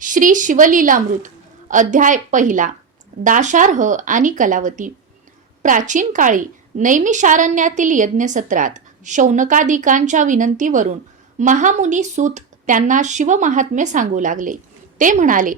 श्री शिवलीलामृत अध्याय पहिला. दाशार्ह आणि कलावती. प्राचीन काळी नैमिषारण्यातील यज्ञसत्रात शौनकादिकांच्या विनंतीवरून महामुनी सूत त्यांना शिवमहात्म्य सांगू लागले. ते म्हणाले,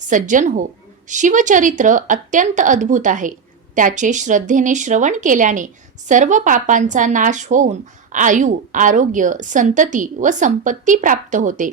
सज्जन हो, शिवचरित्र अत्यंत अद्भुत आहे. त्याचे श्रद्धेने श्रवण केल्याने सर्व पापांचा नाश होऊन आयु, आरोग्य, संतती व संपत्ती प्राप्त होते.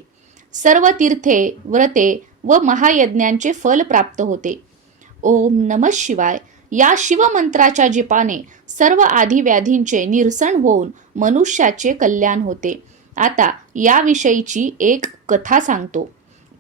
सर्व तीर्थे, व्रते व महायज्ञांचे फल प्राप्त होते. ओम नमः शिवाय या शिवमंत्राच्या जपाने सर्व आधिव्याधींचे निरसन होऊन मनुष्याचे कल्याण होते. आता याविषयीची एक कथा सांगतो.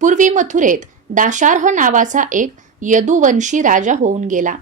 पूर्वी मथुरेत दाशार्ह नावाचा एक यदुवंशी राजा होऊन गेला.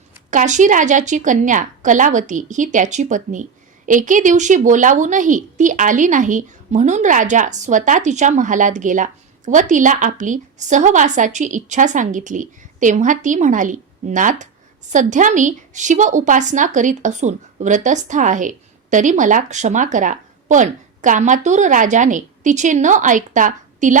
काशी राजाची कन्या कलावती ही त्याची पत्नी. एके दिवशी बोलावूनही ती आली नाही, म्हणून राजा स्वतः तिच्या महालात गेला व तिला आपली सहवासाची इच्छा सांगितली. तेव्हा ती म्हणाली, नाथ, सध्या मी शिव उपासना करीत असून व्रतस्थ आहे, तरी मला क्षमा करा. पण कामातुर राजाने तिचे न ऐकता तिला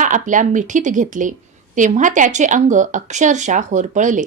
आपल्या मिठीत घेतले. तेव्हा त्याचे अंग अक्षरशः होरपळले.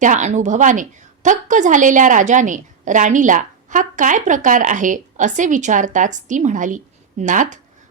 त्या अनुभवाने थक्क झालेल्या राजाने राणीला हा काय प्रकार आहे असे विचारताच ती म्हणाली, नाथ,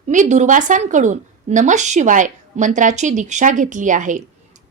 मी दुर्वासांकडून नमः शिवाय मंत्राची दीक्षा घेतली आहे.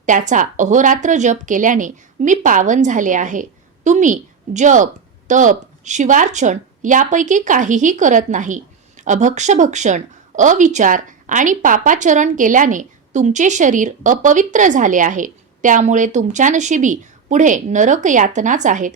त्याचा अहोरात्र जप केल्याने मी पावन झाले आहे. तुम्ही जप, तप, शिवार्चन यापैकी काहीही करत नाही. अभक्षभक्षण, अविचार आणि पापाचरण केल्याने तुमचे शरीर अपवित्र झाले आहे. त्यामुळे तुमच्या नशिबी पुढे नरक यातनाच आहेत.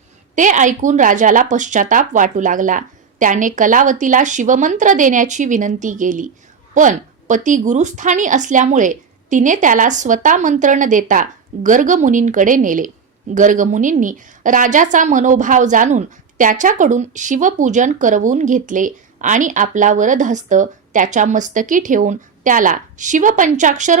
ते ऐकून राजाला पश्चाताप वाटू लागला. त्याने कलावतीला शिवमंत्र देण्याची विनंती केली, पण पती गुरुस्थानी असल्यामुळे तिने त्याला स्वतः मंत्र न देता गर्गमुनींकडे नेले. गर्गमुनींनी राजाचा मनोभाव जाणून त्याच्याकडून शिवपूजन करवून घेतले आणि आपला वरदहस्त त्याच्या मस्तकी ठेवून त्याला शिवपंचाक्षर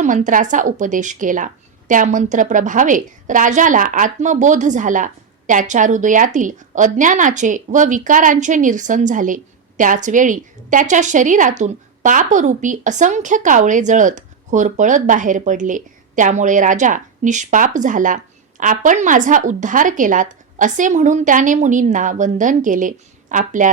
मंत्राचा उपदेश केला. त्या मंत्रप्रभावे राजाला आत्मबोध झाला. त्याच्या हृदयातील अज्ञानाचे व विकारांचे निरसन झाले. त्याच वेळी त्याच्या शरीरातून पापरूपी असंख्य कावळे जळत होरपळत बाहेर पडले. त्यामुळे राजा निष्पाप झाला. आपण माझा उद्धार केलात असे म्हणून त्याने मुनींना वंदन केले. आपल्या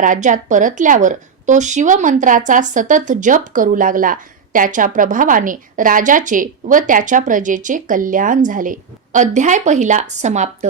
राज्यात परतल्यावर तो शिवमंत्राचा सतत जप करू लागला. त्याच्या प्रभावाने राजाचे व त्याच्या प्रजेचे कल्याण झाले. अध्याय पहिला समाप्त.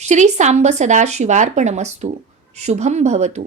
श्री सांब सदा शिवार्पणमस्तु. शुभम भवतु.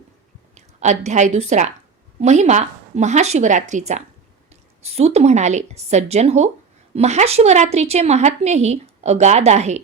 अध्याय दुसरा. महिमा महाशिवरात्रीचा. सूत म्हणाले, सज्जन हो, महाशिवरात्रीचे महात्म्यही अगाध आहे.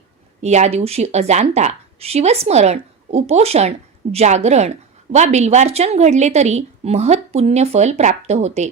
या दिवशी अजांता शिवस्मरण, उपोषण, जागरण वा बिल्वार्चन घडले तरी महत् पुण्यफल प्राप्त होते.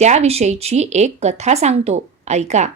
त्याविषयीची एक कथा सांगतो, ऐका.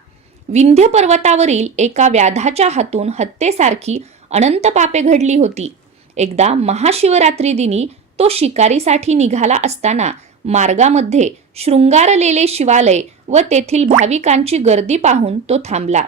विंध्य पर्वतावरील एका व्याधाच्या हातून हत्येसारखी अनंत पापे घडली होती. एकदा महाशिवरात्री दिनी तो शिकारीसाठी निघाला असताना मार्गामध्ये शृंगारलेले शिवालय व तेथील भाविकांची गर्दी पाहून तो थांबला.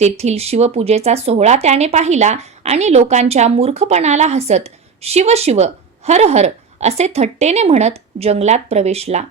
तेथील शिवपूजेचा सोहळा त्याने पाहिला आणि लोकांच्या मूर्खपणाला हसत शिव शिव, हर हर असे थट्टेने म्हणत जंगलात प्रवेशला.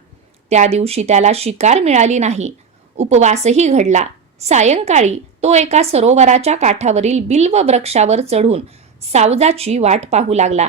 त्या दिवशी त्याला शिकार मिळाली नाही. उपवासही घडला. सायंकाळी तो एका सरोवराच्या काठावरील बिल्व वृक्षावर चढून सावजाची वाट पाहू लागला.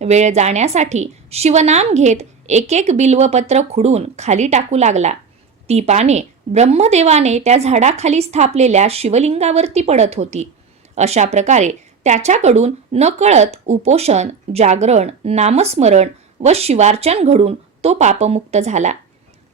वेळ जाण्यासाठी शिवनाम घेत एक एक बिल्वपत्र खुडून खाली टाकू लागला. ती पाने ब्रह्मदेवाने त्या झाडाखाली स्थापलेल्या शिवलिंगावरती पडत होती. अशा प्रकारे त्याच्याकडून नकळत उपोषण, जागरण, नामस्मरण व शिवार्चन घडून तो पापमुक्त झाला.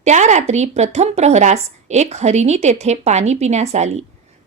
त्या रात्री प्रथम प्रहरास एक हरिणी तेथे पाणी पिण्यास आली.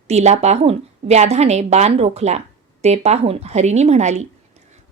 तिला पाहून व्याधाने बाण रोखला. ते पाहून हरिणी म्हणाली,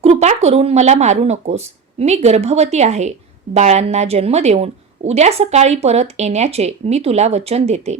कृपा करून मला मारू नकोस. मी गर्भवती आहे. बाळांना जन्म देऊन उद्या सकाळी परत येण्याचे मी तुला वचन देते.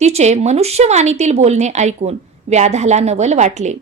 तिचे मनुष्यवाणीतील बोलणे ऐकून व्याधाला नवल वाटले.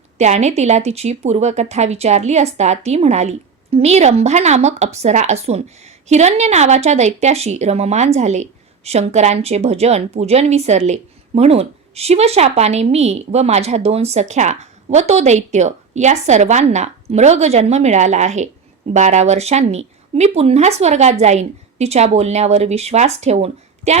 त्याने तिला तिची पूर्वकथा विचारली असता ती म्हणाली, मी रंभा नामक अप्सरा असून हिरण्य नावाच्या दैत्याशी रममान झाले. शंकरांचे भजन पूजन विसरले, म्हणून शिवशापाने मी व माझ्या 2 सख्या व तो दैत्य या सर्वांना मृग जन्म मिळाला आहे. 12 वर्षांनी मी पुन्हा स्वर्गात जाईन. तिच्या बोलण्यावर विश्वास ठेवून त्या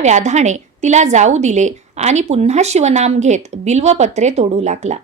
व्याधाने तिला जाऊ दिले आणि पुन्हा शिवनाम घेत बिल्वपत्रे तोडू लागला.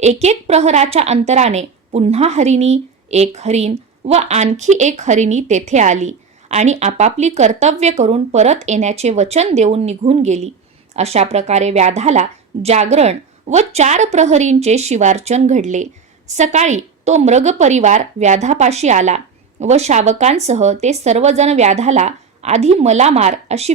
एक एक प्रहराच्या अंतराने पुन्हा हरिणी, एक हरिण व आणखी एक हरिणी तेथे आली आणि आपापली कर्तव्य करून परत येण्याचे वचन देऊन निघून गेली. अशा प्रकारे व्याधाला जागरण व 4 प्रहरींचे शिवार्चन घडले. सकाळी तो मृग परिवार व्याधापाशी आला व शावकांसह ते सर्वजण व्याधाला आधी मला मार अशी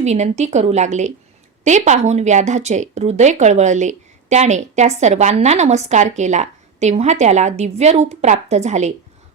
विनंती करू लागले. ते पाहून व्याधाचे हृदय कळवळले. त्याने त्या सर्वांना नमस्कार केला. तेव्हा त्याला दिव्य रूप प्राप्त झाले.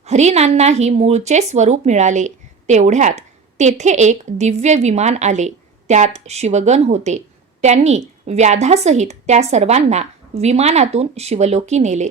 हरिणांनाही मूळचे स्वरूप मिळाले. तेवढ्यात तेथे एक दिव्य विमान आले. त्यात शिवगण होते. त्यांनी व्याधासहित त्या सर्वांना विमानातून शिवलोकी नेले.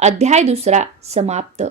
अध्याय 2 समाप्त.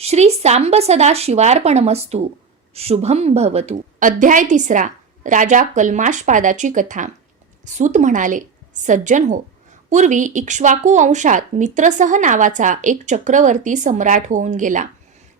श्री सांब सदा शिवार्पणमस्तु. शुभम भवतु. अध्याय 3 राजा कल्माषपादाची कथा. सूत म्हणाले, सज्जन हो, पूर्वी इक्ष्वाकू वंशात मित्रसह नावाचा एक चक्रवर्ती सम्राट होऊन गेला.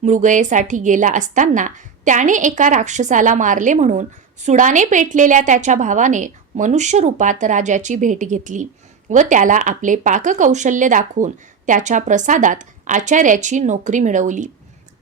मृगयेसाठी गेला असताना त्याने एका राक्षसाला मारले म्हणून सुडाने पेटलेल्या त्याच्या भावाने मनुष्य रूपात राजाची भेट घेतली व त्याला आपले पाककौशल्य दाखवून त्याच्या प्रसादात आचार्याची नोकरी मिळवली.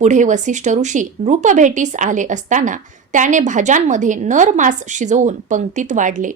पुढे वसिष्ठ ऋषी नृपभेटीस आले असताना त्याने भाज्यांमध्ये नर मांस शिजवून पंक्तीत वाढले.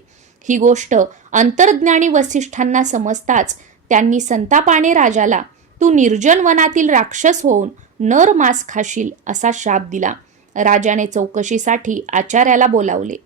ही गोष्ट अंतर्ज्ञानी वसिष्ठांना समजताच त्यांनी संतापाने राजाला तू निर्जन वनातील राक्षस होऊन नर मांस खाशील असा शाप दिला. राजाने चौकशीसाठी आचार्याला बोलावले,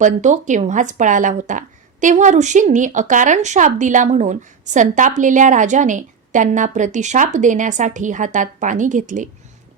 पण तो केव्हाच पळाला होता. तेव्हा ऋषींनी अकारण शाप दिला म्हणून संतापलेल्या राजाने त्यांना प्रतिशाप देण्यासाठी हातात पाणी घेतले,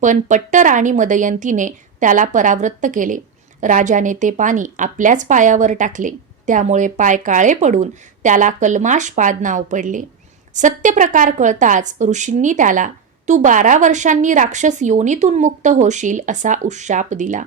पण पट्टराणी मदयंतीने त्याला परावृत्त केले. राजाने ते पाणी आपल्याच पायावर टाकले. त्यामुळे पाय काळे पडून त्याला कल्माषपाद नाव पडले. सत्यप्रकार कळताच ऋषींनी त्याला तू 12 वर्षांनी राक्षस योनीतून मुक्त होशील असा उशाप दिला.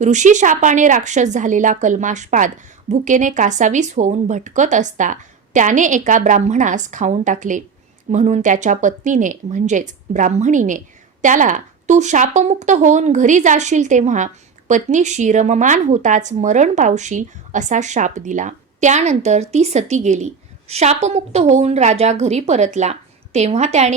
ऋषी शापाने राक्षस झालेला कल्माषपाद भुकेने कासावीस होऊन भटकत असता त्याने एका ब्राह्मणास खाऊन टाकले. म्हणून त्याच्या पत्नीने म्हणजेच ब्राह्मणीने त्याला तू शापमुक्त होऊन घरी जाशील तेव्हा पत्नीशी रममान होताच मरण पावशील असा शाप दिला. त्यानंतर ती सती गेली. शापमुक्त होऊन राजा घरी परतला. तेव्हा त्याने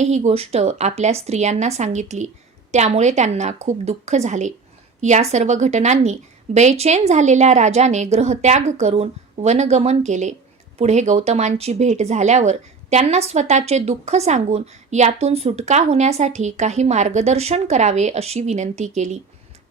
ही गोष्ट आपल्या स्त्रियांना सांगितली. त्यामुळे त्यांना खूप दुःख झाले. या सर्व घटनांनी बेचैन झालेल्या राजाने ग्रहत्याग करून वनगमन केले. पुढे गौतमांची भेट झाल्यावर त्यांना स्वतःचे दुःख सांगून यातून सुटका होण्यासाठी काही मार्गदर्शन करावे अशी विनंती केली.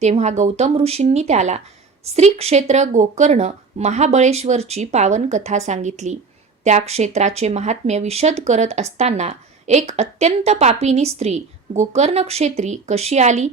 तेव्हा गौतम ऋषींनी त्याला श्री क्षेत्र गोकर्ण महाबळेश्वरची पावन कथा सांगितली. त्या क्षेत्राचे महात्म्य विशद करत असताना एक अत्यंत पापिनी स्त्री गोकर्ण क्षेत्री कशी आली,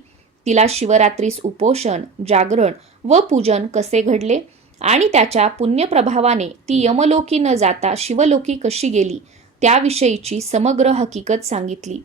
तिला शिवरात्रीस उपोषण, जागरण व पूजन कसे घडले आणि त्याच्या पुण्यप्रभावाने ती यमलोकी न जाता शिवलोकी कशी गेली त्याविषयीची समग्र हकीकत सांगितली.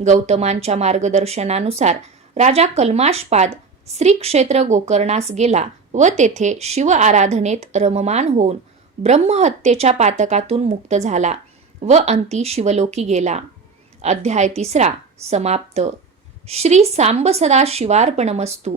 गौतमांच्या मार्गदर्शनानुसार राजा कल्माषपाद श्री क्षेत्र गोकर्णास गेला व तेथे शिव आराधनेत रममान होऊन ब्रह्महत्येच्या पातकातून मुक्त झाला व अंती शिवलोकी गेला. अध्याय 3 समाप्त. श्री सांब सदा शिवार्पणमस्तु.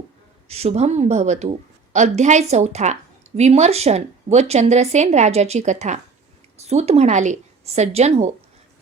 शुभम भवतु. अध्याय 4 विमर्शन व चंद्रसेन राजाची कथा. सूत म्हणाले, सज्जन हो,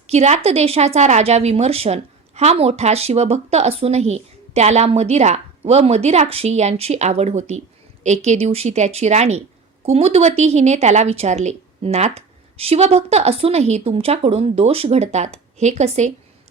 किरात देशाचा राजा विमर्शन हा मोठा शिवभक्त असूनही त्याला मदिरा व मदिराक्षी यांची आवड होती. एके दिवशी त्याची राणी कुमुद्वती हिने त्याला विचारले, नाथ, शिवभक्त असूनही तुमच्याकडून दोष घडतात, हे कसे?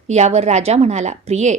यावर राजा म्हणाला, प्रिये,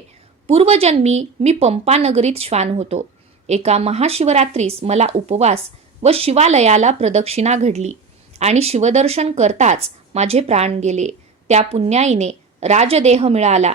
पूर्वजन्मी मी पंपा नगरीत श्वान होतो. एका महाशिवरात्रीस मला उपवास व शिवालयाला प्रदक्षिणा घडली आणि शिवदर्शन करताच माझे प्राण गेले. त्या पुण्याईने राजदेह मिळाला.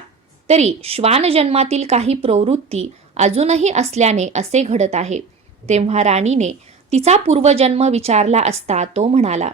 तरी श्वान जन्मातील काही प्रवृत्ती अजूनही असल्याने असे घडत आहे. तेव्हा राणीने तिचा पूर्वजन्म विचारला असता तो म्हणाला,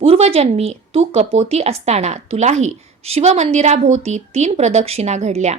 पूर्वजन्मी तू कपोती असताना तुलाही शिवमंदिराभोवती 3 प्रदक्षिणा घडल्या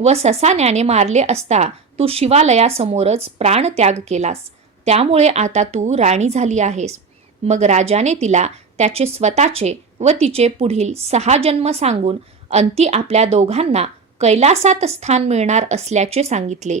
व ससाण्याने मारले असता तू शिवालयासमोरच प्राणत्याग केलास. त्यामुळे आता तू राणी झाली आहेस. मग राजाने तिला त्याचे स्वतःचे व तिचे पुढील 6 जन्म सांगून अंती आपल्या दोघांना कैलासात स्थान मिळणार असल्याचे सांगितले.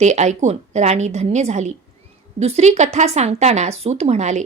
ते ऐकून राणी धन्य झाली. दुसरी कथा सांगताना सूत म्हणाले,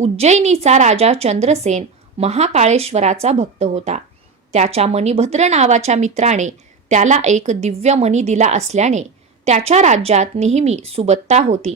उज्जैनीचा राजा चंद्रसेन महाकाळेश्वराचा भक्त होता. त्याच्या मणिभद्र नावाच्या मित्राने त्याला एक दिव्य मणी दिला असल्याने त्याच्या राज्यात नेहमी सुबत्ता होती.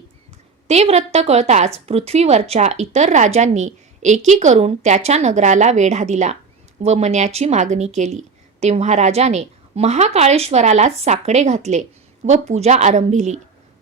ते वृत्त कळताच पृथ्वीवरच्या इतर राजांनी एकी करून त्याच्या नगराला वेढा दिला व मण्याची मागणी केली. तेव्हा राजाने महाकाळेश्वरालाच साकडे घातले व पूजा आरंभिली.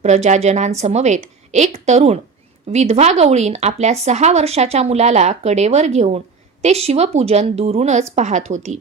प्रजाजनांसमवेत एक तरुण विधवा गवळीन आपल्या 6 वर्षाच्या मुलाला कडेवर घेऊन ते शिवपूजन दुरूनच पाहत होती.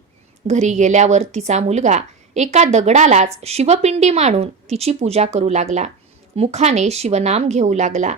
घरी गेल्यावर तिचा मुलगा एका दगडालाच शिवपिंडी मांडून तिची पूजा करू लागला. मुखाने शिवनाम घेऊ लागला.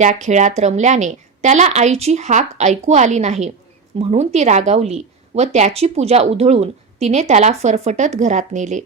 त्या खेळात रमल्याने त्याला आईची हाक ऐकू आली नाही, म्हणून ती रागावली व त्याची पूजा उधळून तिने त्याला फरफटत घरात नेले.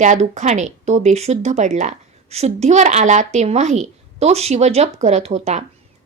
त्या दुःखाने तो बेशुद्ध पडला. शुद्धीवर आला तेव्हाही तो शिवजप करत होता.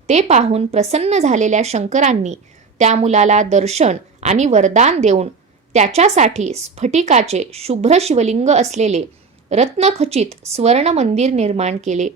ते पाहून प्रसन्न झालेल्या शंकरांनी त्या मुलाला दर्शन आणि वरदान देऊन त्याच्यासाठी स्फटिकाचे शुभ्र शिवलिंग असलेले रत्नखचित स्वर्ण मंदिर निर्माण केले.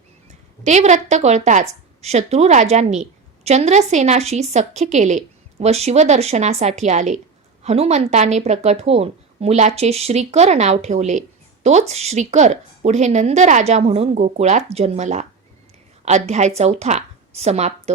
ते व्रत कळताच शत्रू राजांनी चंद्रसेनाशी सख्य केले व शिवदर्शनासाठी आले. हनुमंताने प्रकट होऊन मुलाचे श्रीकर नाव ठेवले. तोच श्रीकर पुढे नंद राजा म्हणून गोकुळात जन्मला. अध्याय 4 समाप्त.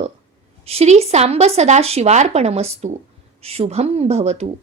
श्री सांब सदा शिवार्पणमस्तु. शुभम भवतु.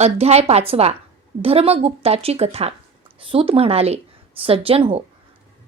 अध्याय 5 धर्मगुप्ताची कथा. सूत म्हणाले, सज्जन हो,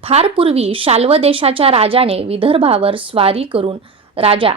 फार पूर्वी शाल्व देशाच्या राजाने विदर्भावर स्वारी करून राजा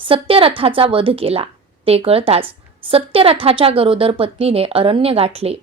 सत्यरथाचा वध केला. ते कळताच सत्यरथाच्या गरोदर पत्नीने अरण्य गाठले.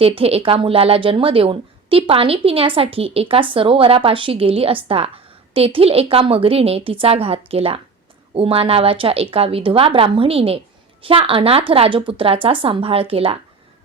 तेथे एका मुलाला जन्म देऊन ती पाणी पिण्यासाठी एका सरोवरापाशी गेली असता तेथील एका मगरीने तिचा घात केला. उमा नावाच्या एका विधवा ब्राह्मणीने ह्या अनाथ राजपुत्राचा सांभाळ केला.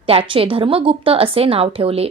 त्याचे धर्मगुप्त असे नाव ठेवले.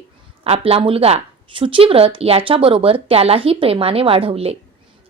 आपला मुलगा शुचिव्रत याच्याबरोबर त्यालाही प्रेमाने वाढवले.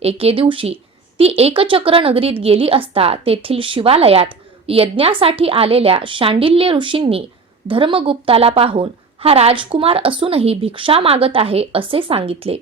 एके दिवशी ती एकचक्र नगरीत गेली असता तेथील शिवालयात यज्ञासाठी आलेल्या शांडिल्य ऋषींनी धर्मगुप्ताला पाहून हा राजकुमार असूनही भिक्षा मागत आहे असे सांगितले.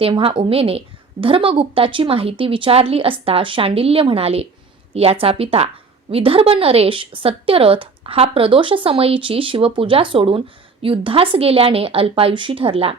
तेव्हा उमेने धर्मगुप्ताची माहिती विचारली असता शांडिल्य म्हणाले, याचा पिता विदर्भ नरेश सत्यरथ हा प्रदोष समयीची शिवपूजा सोडून युद्धास गेल्याने अल्पायुषी ठरला.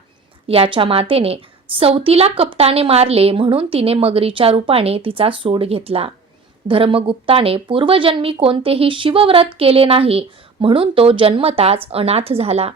याच्या मातेने सवतीला कपटाने मारले म्हणून तिने मगरीच्या रूपाने तिचा सोड घेतला. धर्मगुप्ताने पूर्वजन्मी कोणतेही शिवव्रत केले नाही म्हणून तो जन्मताच अनाथ झाला.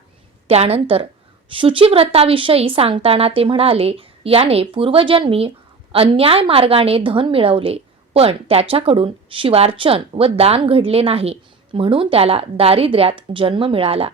त्यानंतर शुचिव्रताविषयी सांगताना ते म्हणाले, याने पूर्वजन्मी अन्याय मार्गाने धन मिळवले पण त्याच्याकडून शिवार्चन व दान घडले नाही म्हणून त्याला दारिद्र्यात जन्म मिळाला.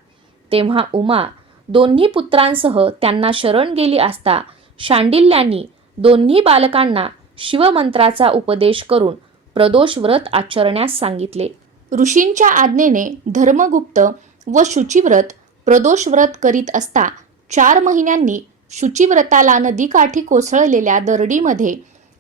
तेव्हा उमा दोन्ही पुत्रांसह त्यांना शरण गेली असता शांडिल्यांनी दोन्ही बालकांना शिवमंत्राचा उपदेश करून प्रदोष व्रत आचरण्यास सांगितले. ऋषींच्या आज्ञेने धर्मगुप्त व शुचिव्रत प्रदोष व्रत करीत असता 4 महिन्यांनी शुचिव्रताला नदीकाठी कोसळलेल्या दरडीमध्ये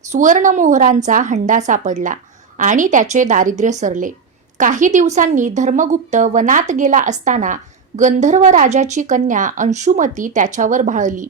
सुवर्णमोहरांचा हंडा सापडला आणि त्याचे दारिद्र्य सरले. काही दिवसांनी धर्मगुप्त वनात गेला असताना गंधर्व राजाची कन्या अंशुमती त्याच्यावर भाळली.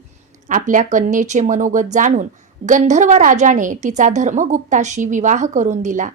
आपल्या कन्येचे मनोगत जाणून गंधर्व राजाने तिचा धर्मगुप्ताशी विवाह करून दिला.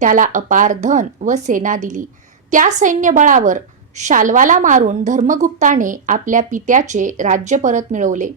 त्याला अपार धन व सेना दिली. त्या सैन्यबळावर शाल्वाला मारून धर्मगुप्ताने आपल्या पित्याचे राज्य परत मिळवले.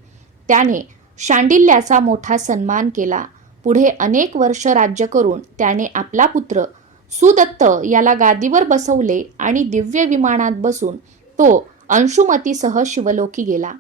त्याने शांडिल्याचा मोठा सन्मान केला. पुढे अनेक वर्ष राज्य करून त्याने आपला पुत्र सुदत्त याला गादीवर बसवले आणि दिव्य विमानात बसून तो अंशुमतीसह शिवलोकी गेला.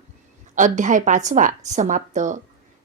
अध्याय 5 समाप्त.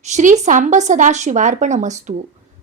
श्री सांब सदा शिवार्पणमस्तु.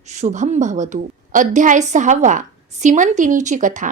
शुभम भवतु. अध्याय 6 सीमंतिनीची कथा.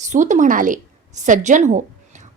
सूत म्हणाले, सज्जन हो,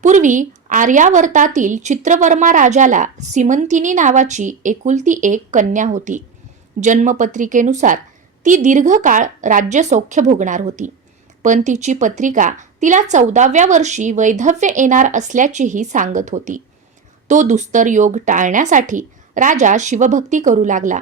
पूर्वी आर्यावर्तातील चित्रवर्मा राजाला सीमंतिनी नावाची एकुलती एक कन्या होती. जन्मपत्रिकेनुसार ती दीर्घकाळ राज्यसौख्य भोगणार होती, पण तिची पत्रिका तिला 14व्या वर्षी वैधव्य येणार असल्याचीही सांगत होती. तो दुस्तर योग टाळण्यासाठी राजा शिवभक्ती करू लागला.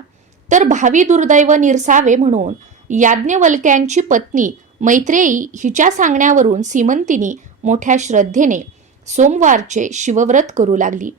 तर भावी दुर्दैव निरसावे म्हणून याज्ञवल्क्यांची पत्नी मैत्रेयी हिच्या सांगण्यावरून सीमंतिनी मोठ्या श्रद्धेने सोमवारचे शिवव्रत करू लागली.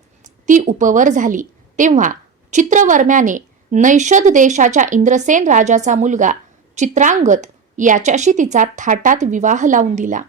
ती उपवर झाली तेव्हा चित्रवर्म्याने नैषद देशाच्या इंद्रसेन राजाचा मुलगा चित्रांगत याच्याशी तिचा थाटात विवाह लावून दिला.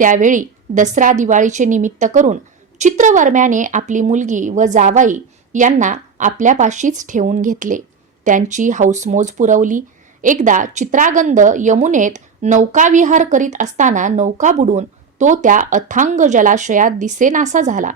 त्यावेळी दसरा दिवाळीचे निमित्त करून चित्रवर्म्याने आपली मुलगी व जावाई यांना आपल्यापाशीच ठेवून घेतले. त्यांची हौसमोज पुरवली. एकदा चित्रागंध यमुनेत नौकाविहार करीत असताना नौका बुडून तो त्या अथांग जलाशयात दिसेनासा झाला.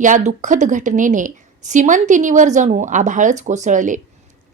या दुःखद घटनेने सीमंतिनीवर जणू आभाळच कोसळले.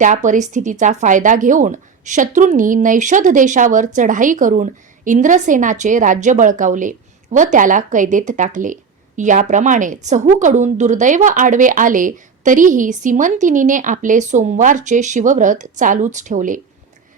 त्या परिस्थितीचा फायदा घेऊन शत्रूंनी नैषध देशावर चढाई करून इंद्रसेनाचे राज्य बळकावले व त्याला कैदेत टाकले. याप्रमाणे चहूकडून दुर्दैव आडवे आले तरीही सीमंतिनीने आपले सोमवारचे शिवव्रत चालूच ठेवले.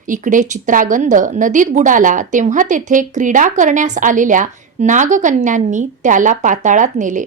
इकडे चित्रागंध नदीत बुडाला तेव्हा तेथे क्रीडा करण्यास आलेल्या नागकन्यांनी त्याला पाताळात नेले.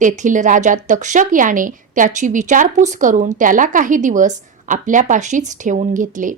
तेथील राजा तक्षक याने त्याची विचारपूस करून त्याला काही दिवस आपल्यापाशीच ठेवून घेतले.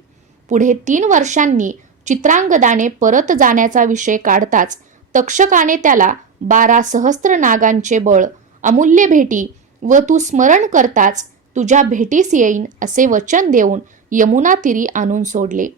पुढे 3 वर्षांनी चित्रांगदाने परत जाण्याचा विषय काढताच तक्षकाने त्याला 12 सहस्त्र नागांचे बळ, अमूल्य भेटी व तू स्मरण करताच तुझ्या भेटीस येईन असे वचन देऊन यमुना तीरी आणून सोडले.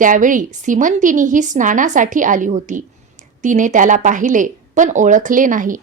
त्यावेळी सीमंतिनी ही स्नानासाठी आली होती. तिने त्याला पाहिले पण ओळखले नाही.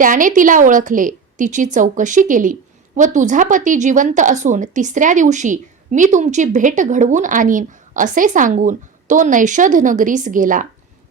त्याने तिला ओळखले, तिची चौकशी केली व तुझा पती जिवंत असून 3ऱ्या दिवशी मी तुमची भेट घडवून आणीन असे सांगून तो नैषध नगरीस गेला.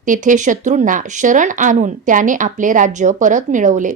तेथे शत्रूंना शरण आणून त्याने आपले राज्य परत मिळवले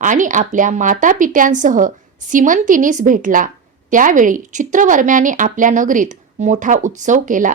आणि आपल्या माता पित्यांसह सीमंतिनीस भेटला. त्यावेळी चित्रवर्म्याने आपल्या नगरीत मोठा उत्सव केला.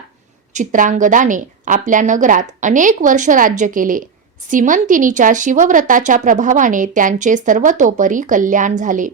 चित्रांगदाने आपल्या नगरात अनेक वर्ष राज्य केले. सीमंतिनीच्या शिवव्रताच्या प्रभावाने त्यांचे सर्वतोपरी कल्याण झाले.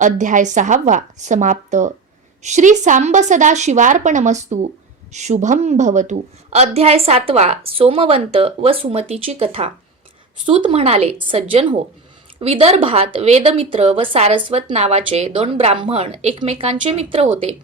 अध्याय 6 समाप्त. श्री सांब सदा शिवार्पणमस्तु. शुभम भवतु. अध्याय 7 सोमवंत व सुमतीची कथा. सूत म्हणाले, सज्जन हो, विदर्भात वेदमित्र व सारस्वत नावाचे 2 ब्राह्मण एकमेकांचे मित्र होते.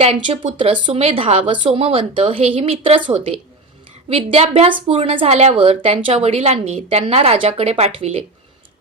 त्यांचे पुत्र सुमेधा व सोमवंत हेही मित्रच होते. विद्याभ्यास पूर्ण झाल्यावर त्यांच्या वडिलांनी त्यांना राजाकडे पाठविले.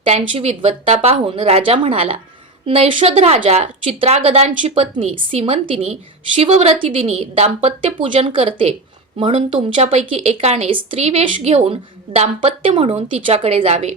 त्यांची विद्वत्ता पाहून राजा म्हणाला, नैषध राजा चित्रागदांची पत्नी सीमंतिनी शिवव्रती दिनी दाम्पत्य पूजन करते, म्हणून तुमच्यापैकी एकाने स्त्रीवेश घेऊन दाम्पत्य म्हणून तिच्याकडे जावे.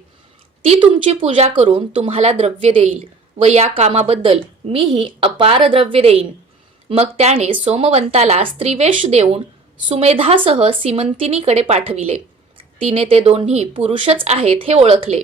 ती तुमची पूजा करून तुम्हाला द्रव्य देईल व या कामाबद्दल मीही अपार द्रव्य देईन. मग त्याने सोमवंताला स्त्रीवेश देऊन सुमेधासह सीमंतिनीकडे पाठविले. तिने ते दोन्ही पुरुषच आहेत हे ओळखले,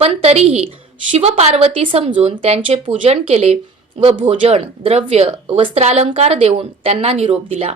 पण तरीही शिवपार्वती समजून त्यांचे पूजन केले व भोजन, द्रव्य, वस्त्रालंकार देऊन त्यांना निरोप दिला.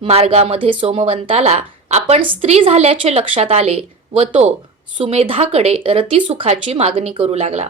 मार्गामध्ये सोमवंताला आपण स्त्री झाल्याचे लक्षात आले व तो सुमेधाकडे रतिसुखाची मागणी करू लागला.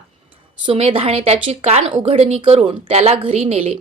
सुमेधाने त्याची कान उघडणी करून त्याला घरी नेले.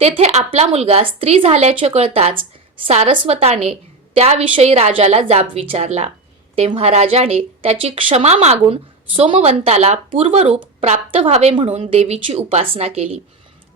तेथे आपला मुलगा स्त्री झाल्याचे कळताच सारस्वताने त्याविषयी राजाला जाब विचारला. तेव्हा राजाने त्याची क्षमा मागून सोमवंताला पूर्वरूप प्राप्त व्हावे म्हणून देवीची उपासना केली.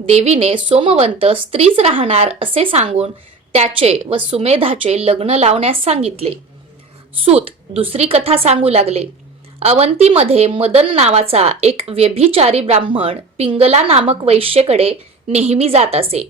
देवीने सोमवंत स्त्रीच राहणार असे सांगून त्याचे व सुमेधाचे लग्न लावण्यास सांगितले. सूत दुसरी कथा सांगू लागले. अवंतीमध्ये मदन नावाचा एक व्यभिचारी ब्राह्मण पिंगला नामक वैश्येकडे नेहमी जात असे.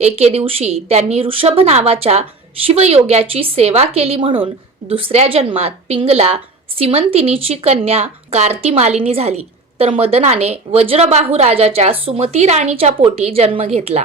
एके दिवशी त्यांनी ऋषभ नावाच्या शिवयोग्याची सेवा केली म्हणून 2ऱ्या जन्मात पिंगला सीमंतिनीची कन्या कार्तिमालिनी झाली, तर मदनाने वज्रबाहू राजाच्या सुमती राणीच्या पोटी जन्म घेतला.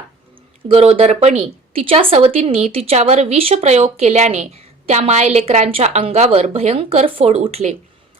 गरोदरपणी तिच्या सवतींनी तिच्यावर विषप्रयोग केल्याने त्या मायलेकरांच्या अंगावर भयंकर फोड उठले.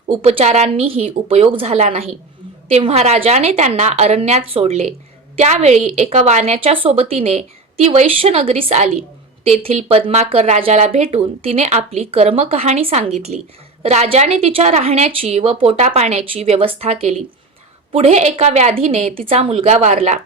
उपचारांनीही उपयोग झाला नाही. तेव्हा राजाने त्यांना अरण्यात सोडले. त्यावेळी एका वाण्याच्या सोबतीने ती वैश्यनगरीस आली. तेथील पद्माकर राजाला भेटून तिने आपली कर्मकहाणी सांगितली. राजाने तिच्या राहण्याची व पोटापाण्याची व्यवस्था केली. पुढे एका व्याधीने तिचा मुलगा वारला.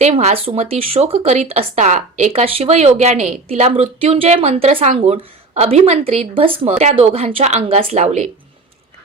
तेव्हा सुमती शोक करीत असता एका शिवयोग्याने तिला मृत्युंजय मंत्र सांगून अभिमंत्रित भस्म त्या दोघांच्या अंगास लावले.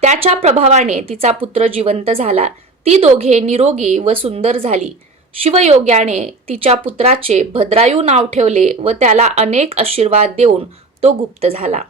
त्याच्या प्रभावाने तिचा पुत्र जिवंत झाला. ती दोघे निरोगी व सुंदर झाली. शिवयोग्याने तिच्या पुत्राचे भद्रायू नाव ठेवले व त्याला अनेक आशीर्वाद देऊन तो गुप्त झाला.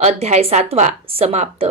अध्याय 7 समाप्त.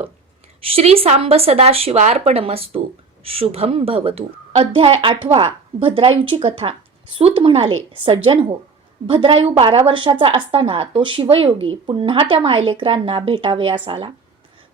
श्री सांब सदा शिवार्पणमस्तु. शुभम भवतु. अध्याय 8 भद्रायूची कथा. सूत म्हणाले, सज्जन हो, भद्रायू 12 वर्षाचा असताना तो शिवयोगी पुन्हा त्या मायलेकरांना भेटावयास आला.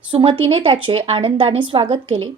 सुमतीने त्याचे आनंदाने स्वागत केले.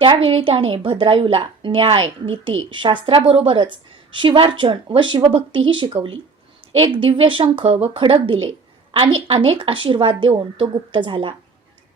त्यावेळी त्याने भद्रायूला न्याय, नीती, शास्त्राबरोबरच शिवार्चन व शिवभक्तीही शिकवली. एक दिव्य शंख व खडक दिले आणि अनेक आशीर्वाद देऊन तो गुप्त झाला.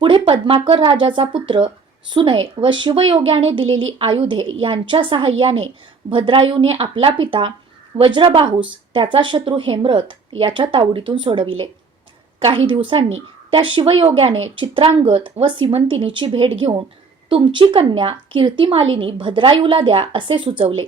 पुढे पद्माकर राजाचा पुत्र सुनय व शिवयोग्याने दिलेली आयुधे यांच्या सहाय्याने भद्रायूने आपला पिता वज्रबाहूस त्याचा शत्रू हेमरथ याच्या तावडीतून सोडविले. काही दिवसांनी त्या शिवयोग्याने चित्रांगद व सीमंतिनीची भेट घेऊन तुमची कन्या कीर्तिमालिनी भद्रायूला द्या असे सुचवले.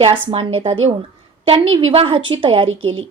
त्यास मान्यता देऊन त्यांनी विवाहाची तयारी केली.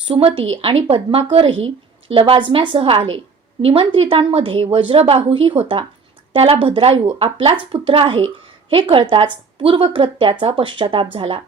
सुमती आणि पद्माकरही लवाजम्यासह आले. निमंत्रितांमध्ये वज्रबाहूही होता. त्याला भद्रायू आपलाच पुत्र आहे हे कळताच पूर्वकृत्याचा पश्चाताप झाला.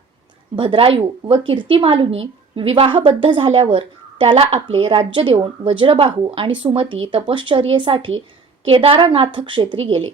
भद्रायू व कीर्तिमालिनी विवाहबद्ध झाल्यावर त्याला आपले राज्य देऊन वज्रबाहू आणि सुमती तपश्चर्येसाठी केदारनाथ क्षेत्री गेले.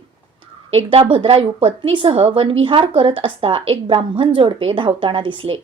एकदा भद्रायू पत्नीसह वनविहार करत असता एक ब्राह्मण जोडपे धावताना दिसले.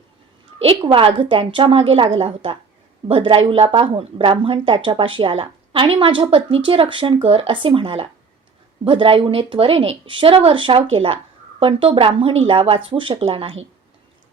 एक वाघ त्यांच्या मागे लागला होता. भद्रायूला पाहून ब्राह्मण त्याच्यापाशी आला आणि माझ्या पत्नीचे रक्षण कर असे म्हणाला. भद्रायूने त्वरेने शरवर्षाव केला, पण तो ब्राह्मणीला वाचवू शकला नाही.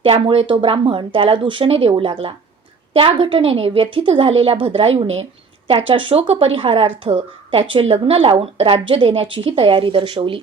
त्यामुळे तो ब्राह्मण त्याला दूषणे देऊ लागला. त्या घटनेने व्यथित झालेल्या भद्रायूने त्याच्या शोकपरिहारार्थ त्याचे लग्न लावून राज्य देण्याचीही तयारी दर्शवली.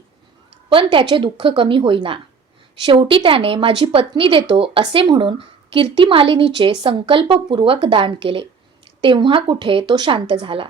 पण त्याचे दुःख कमी होईना. शेवटी त्याने माझी पत्नी देतो असे म्हणून कीर्तिमालिनीचे संकल्पपूर्वक दान केले. तेव्हा कुठे तो शांत झाला.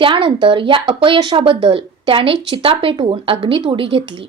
त्यानंतर या अपयशाबद्दल त्याने चिता पेटवून अग्नीत उडी घेतली.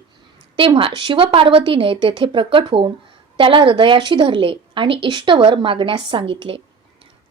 तेव्हा शिवपार्वतीने तेथे प्रकट होऊन त्याला हृदयाशी धरले आणि इष्टवर मागण्यास सांगितले.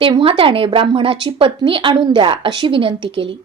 तेव्हा त्याने ब्राह्मणाची पत्नी आणून द्या अशी विनंती केली.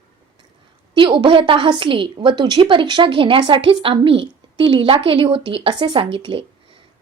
ती उभयता हसली व तुझी परीक्षा घेण्यासाठीच आम्ही ती लीला केली होती असे सांगितले.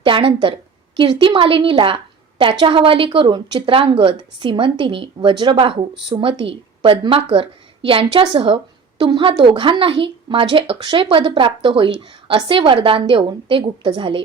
त्यानंतर कीर्तिमालिनीला त्याच्या हवाली करून चित्रांगद, सीमंतिनी, वज्रबाहू, सुमती, पद्माकर यांच्यासह तुम्हा दोघांनाही माझे अक्षय पद प्राप्त होईल असे वरदान देऊन ते गुप्त झाले.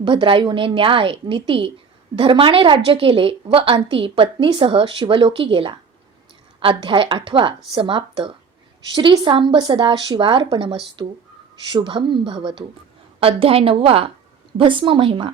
भद्रायूने न्याय, नीती, धर्माने राज्य केले व अंती पत्नीसह शिवलोकी गेला. अध्याय 8 समाप्त. श्री सांब सदा शिवार्पणमस्तु. शुभम भवतु. अध्याय 9 भस्म महिमा.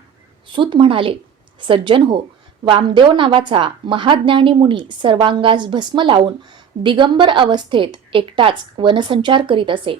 सूत म्हणाले, सज्जन हो, वामदेव नावाचा महाज्ञानी मुनी सर्वांगास भस्म लावून दिगंबर अवस्थेत एकटाच वनसंचार करीत असे.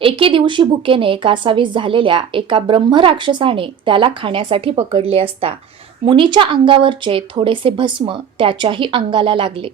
एके दिवशी भुकेने कासावीस झालेल्या एका ब्रह्मराक्षसाने त्याला खाण्यासाठी पकडले असता मुनीच्या अंगावरचे थोडेसे भस्म त्याच्याही अंगाला लागले.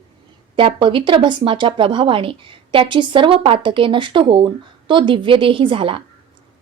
त्या पवित्र भस्माच्या प्रभावाने त्याची सर्व पातके नष्ट होऊन तो दिव्यदेही झाला.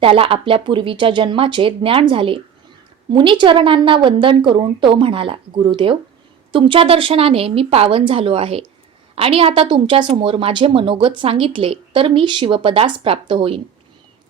त्याला आपल्या पूर्वीच्या जन्माचे ज्ञान झाले. मुनिचरणांना वंदन करून तो म्हणाला, गुरुदेव, तुमच्या दर्शनाने मी पावन झालो आहे आणि आता तुमच्यासमोर माझे मनोगत सांगितले तर मी शिवपदास प्राप्त होईन.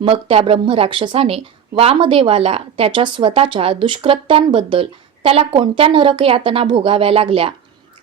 मग त्या ब्रह्मराक्षसाने वामदेवाला त्याच्या स्वतःच्या दुष्कृत्यांबद्दल, त्याला कोणत्या नरक यातना भोगाव्या लागल्या,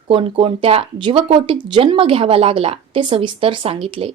कोणकोणत्या जीवकोटीत जन्म घ्यावा लागला ते सविस्तर सांगितले.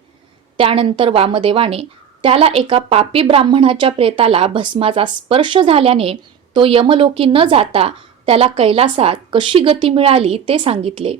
त्यानंतर वामदेवाने त्याला एका पापी ब्राह्मणाच्या प्रेताला भस्माचा स्पर्श झाल्याने तो यमलोकी न जाता त्याला कैलासात कशी गती मिळाली ते सांगितले.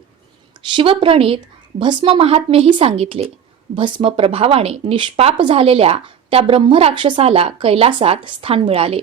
शिवप्रणीत भस्म महात्म्यही सांगितले. भस्म प्रभावाने निष्पाप झालेल्या त्या ब्रह्मराक्षसाला कैलासात स्थान मिळाले.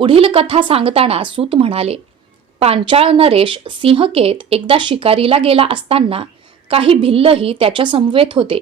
पुढील कथा सांगताना सूत म्हणाले, पांचाळ नरेश सिंहकेत एकदा शिकारीला गेला असताना काही भिल्लही त्याच्या समवेत होते.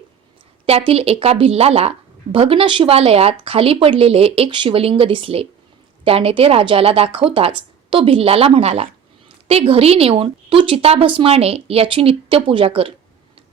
त्यातील एका भिल्लाला भग्न शिवालयात खाली पडलेले एक शिवलिंग दिसले. त्याने ते राजाला दाखवताच तो भिल्लाला म्हणाला, ते घरी नेऊन तू चिताभस्माने याची नित्यपूजा कर.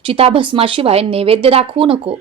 चिताभस्माशिवाय नैवेद्य दाखवू नको.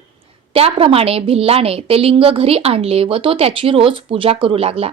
त्याप्रमाणे भिल्लाने ते लिंग घरी आणले व तो त्याची रोज पूजा करू लागला.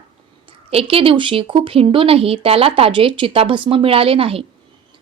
एके दिवशी खूप हिंडूनही त्याला ताजे चिताभस्म मिळाले नाही,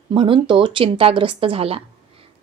म्हणून तो चिंताग्रस्त झाला.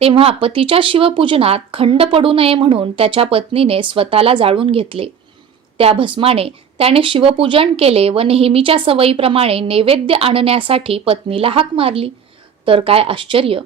तेव्हा पतीच्या शिवपूजनात खंड पडू नये म्हणून त्याच्या पत्नीने स्वतःला जाळून घेतले. त्या भस्माने त्याने शिवपूजन केले व नेहमीच्या सवयीप्रमाणे नैवेद्य आणण्यासाठी पत्नीला हाक मारली. तर काय आश्चर्य!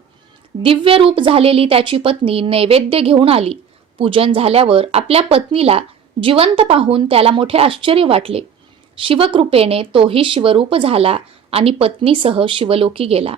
दिव्य रूप झालेली त्याची पत्नी नैवेद्य घेऊन आली. पूजन झाल्यावर आपल्या पत्नीला जिवंत पाहून त्याला मोठे आश्चर्य वाटले. शिवकृपेने तोही शिवरूप झाला आणि पत्नीसह शिवलोकी गेला.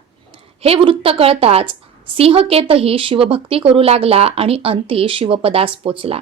हे वृत्त कळताच सिंहकेतही शिवभक्ती करू लागला आणि अंती शिवपदास पोचला.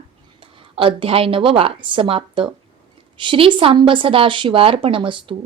अध्याय 9 समाप्त. श्री सांब सदा शिवार्पणमस्तु.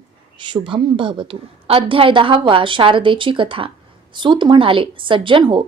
शुभम भवतु. अध्याय 10 शारदेची कथा. सूत म्हणाले, सज्जन हो,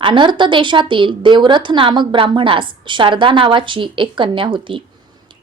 अनर्थ देशातील देवरथ नामक ब्राह्मणास शारदा नावाची एक कन्या होती.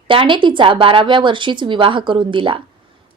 त्याने तिचा 12व्या वर्षीच विवाह करून दिला.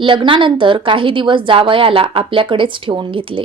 लग्नानंतर काही दिवस जावयाला आपल्याकडेच ठेवून घेतले.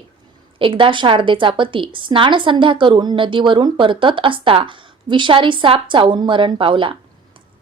एकदा शारदेचा पती स्नान संध्या करून नदीवरून परतत असता विषारी साप चावून मरण पावला.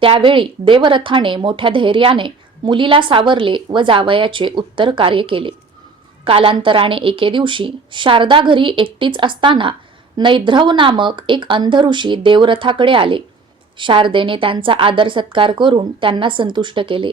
त्यावेळी देवरथाने मोठ्या धैर्याने मुलीला सावरले व जावयाचे उत्तर कार्य केले. कालांतराने एके दिवशी शारदा घरी एकटीच असताना नैध्रव नामक एक अंध ऋषी देवरथाकडे आले. शारदेने त्यांचा आदर सत्कार करून त्यांना संतुष्ट केले.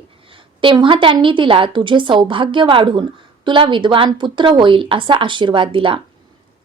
तेव्हा त्यांनी तिला तुझे सौभाग्य वाढून तुला विद्वान पुत्र होईल असा आशीर्वाद दिला.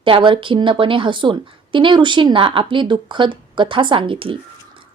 त्यावर खिन्नपणे हसून तिने ऋषींना आपली दुःखद कथा सांगितली.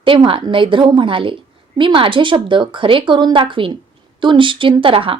तेव्हा नैध्रव म्हणाले, मी माझे शब्द खरे करून दाखवीन, तू निश्चिंत राहा.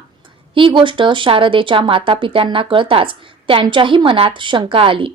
ही गोष्ट शारदेच्या मातापित्यांना कळताच त्यांच्याही मनात शंका आली,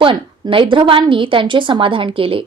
पण नैध्रवांनी त्यांचे समाधान केले.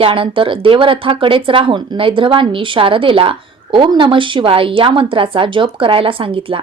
त्यानंतर देवरथाकडेच राहून नैध्रवांनी शारदेला ओम नमः शिवाय या मंत्राचा जप करायला सांगितला.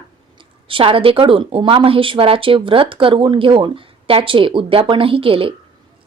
शारदेकडून उमामहेश्वराचे व्रत करवून घेऊन त्याचे उद्यापनही केले.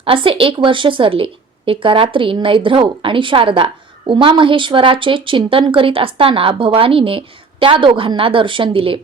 असे 1 वर्ष सरले. एका रात्री नैध्रव आणि शारदा उमामहेश्वराचे चिंतन करीत असताना भवानीने त्या दोघांना दर्शन दिले.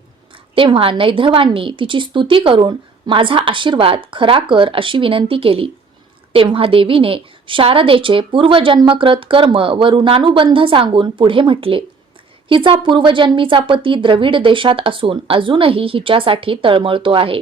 तेव्हा नैध्रवांनी तिची स्तुती करून माझा आशीर्वाद खरा कर अशी विनंती केली. तेव्हा देवीने शारदेचे पूर्वजन्मकृत कर्म व ऋणानुबंध सांगून पुढे म्हटले, हिचा पूर्वजन्मीचा पती द्रविड देशात असून अजूनही हिच्यासाठी तळमळतो आहे.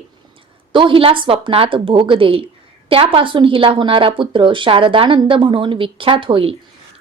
तो हिला स्वप्नात भोग देईल. त्यापासून हिला होणारा पुत्र शारदानंद म्हणून विख्यात होईल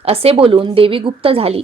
असे बोलून देवी गुप्त झाली.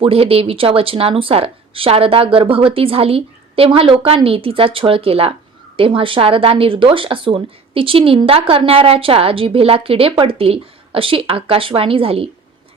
पुढे देवीच्या वचनानुसार शारदा गर्भवती झाली. तेव्हा लोकांनी तिचा छळ केला. तेव्हा शारदा निर्दोष असून तिची निंदा करणाऱ्याच्या जिभेला किडे पडतील अशी आकाशवाणी झाली.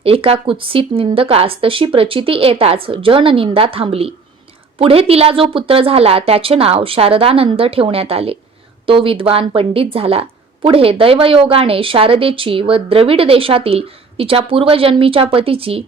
एका कुत्सित निंदकास तशी प्रचिती येताच जननिंदा थांबली. पुढे तिला जो पुत्र झाला त्याचे नाव शारदानंद ठेवण्यात आले. तो विद्वान पंडित झाला. पुढे दैवयोगाने शारदेची व द्रविड देशातील तिच्या पूर्वजन्मीच्या पतीची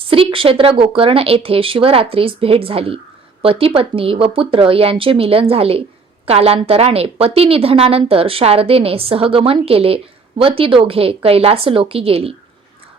श्री क्षेत्र गोकर्ण येथे शिवरात्रीस भेट झाली. पती पत्नी व पुत्र यांचे मिलन झाले. कालांतराने पती निधनानंतर शारदेने सहगमन केले व ती दोघे कैलासलोकी गेली.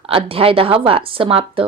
अध्याय 10 समाप्त.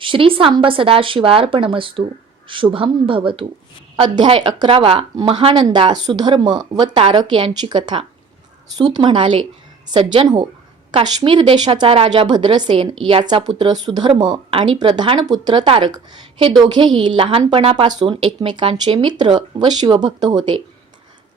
श्री सांब सदा शिवार्पणमस्तु. शुभम भवतु. अध्याय 11 महानंदा, सुधर्म व तारक यांची कथा. सूत म्हणाले, सज्जन हो, काश्मीर देशाचा राजा भद्रसेन याचा पुत्र सुधर्म आणि प्रधान पुत्र तारक हे दोघेही लहानपणापासून एकमेकांचे मित्र व शिवभक्त होते.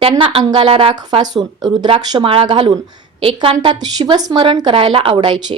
त्यांना अंगाला राख फासून रुद्राक्षमाळा घालून एकांतात शिवस्मरण करायला आवडायचे.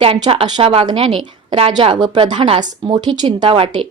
त्यांच्या अशा वागण्याने राजा व प्रधानास मोठी चिंता वाटे.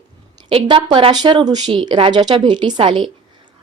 एकदा पराशर ऋषी राजाच्या भेटीस आले.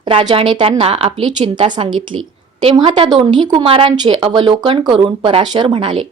राजाने त्यांना आपली चिंता सांगितली. तेव्हा त्या दोन्ही कुमारांचे अवलोकन करून पराशर म्हणाले,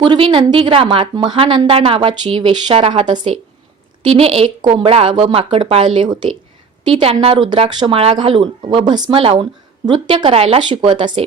पूर्वी नंदीग्रामात महानंदा नावाची वेश्या राहत असे. तिने एक कोंबडा व माकड पाळले होते. ती त्यांना रुद्राक्षमाळा घालून व भस्म लावून नृत्य करायला शिकवत असे.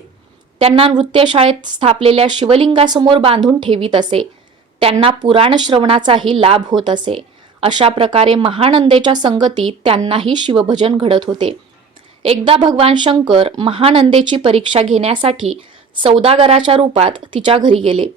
त्यांना नृत्यशाळेत स्थापलेल्या शिवलिंगासमोर बांधून ठेवीत असे. त्यांना पुराण श्रवणाचाही लाभ होत असे. अशा प्रकारे महानंदेच्या संगतीत त्यांनाही शिवभजन घडत होते. एकदा भगवान शंकर महानंदेची परीक्षा घेण्यासाठी सौदागराच्या रूपात तिच्या घरी गेले.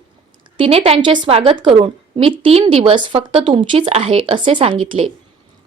तिने त्यांचे स्वागत करून मी 3 दिवस फक्त तुमचीच आहे असे सांगितले.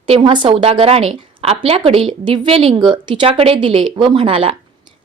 तेव्हा सौदागराने आपल्याकडील दिव्यलिंग तिच्याकडे दिले व म्हणाला,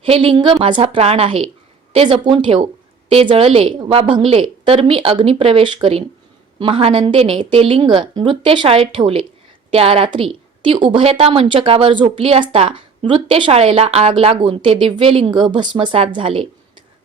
हे लिंग माझा प्राण आहे, ते जपून ठेव. ते जळले वा भंगले तर मी अग्निप्रवेश करीन. महानंदेने ते लिंग नृत्यशाळेत ठेवले. त्या रात्री ती उभयता मंचकावर झोपली असता नृत्यशाळेला आग लागून ते दिव्यलिंग भस्मसात झाले.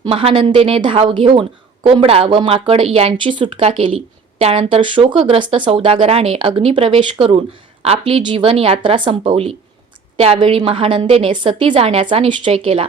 महानंदेने धाव घेऊन कोंबडा व माकड यांची सुटका केली. त्यानंतर शोकग्रस्त सौदागराने अग्निप्रवेश करून आपली जीवन यात्रा संपवली. त्यावेळी महानंदेने सती जाण्याचा निश्चय केला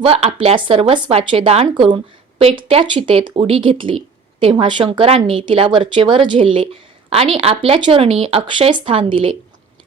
व आपल्या सर्वस्वाचे दान करून पेटत्या चितेत उडी घेतली. तेव्हा शंकरांनी तिला वरचेवर झेलले आणि आपल्या चरणी अक्षय स्थान दिले.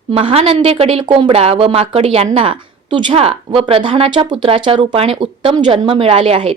महानंदेकडील कोंबडा व माकड यांना तुझ्या व प्रधानाच्या पुत्राच्या रूपाने उत्तम जन्म मिळाले आहेत.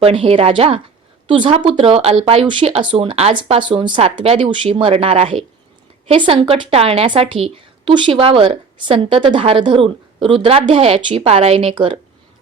पण हे राजा, तुझा पुत्र अल्पायुषी असून आजपासून 7व्या दिवशी मरणार आहे. हे संकट टाळण्यासाठी तू शिवावर संततधार धरून रुद्राध्यायाची पारायणे कर.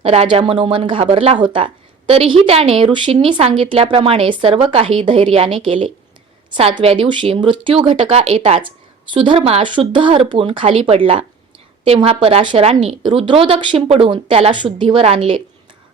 राजा मनोमन घाबरला होता, तरीही त्याने ऋषींनी सांगितल्याप्रमाणे सर्व काही धैर्याने केले. 7व्या दिवशी मृत्यू घटका येताच सुधर्मा शुद्ध हरपून खाली पडला. तेव्हा पराशरांनी रुद्रोदक शिंपडून त्याला शुद्धीवर आणले.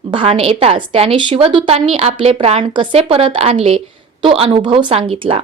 भान येताच त्याने शिवदूतांनी आपले प्राण कसे परत आणले तो अनुभव सांगितला.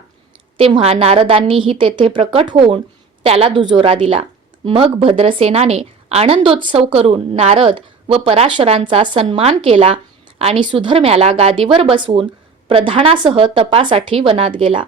तेव्हा नारदांनीही तेथे प्रकट होऊन त्याला दुजोरा दिला. मग भद्रसेनाने आनंदोत्सव करून नारद व पराशरांचा सन्मान केला आणि सुधर्म्याला गादीवर बसवून प्रधानासह तपासाठी वनात गेला.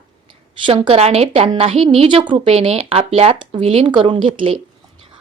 शंकराने त्यांनाही निज कृपेने आपल्यात विलीन करून घेतले.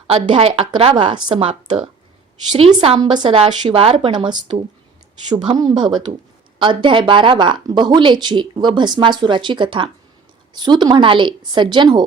अध्याय 11वा समाप्त. श्री सांब सदा शिवार्पणमस्तु. शुभम भवतु. अध्याय 12वा बहुलेची व भस्मासुराची कथा. सूत म्हणाले, सज्जन हो,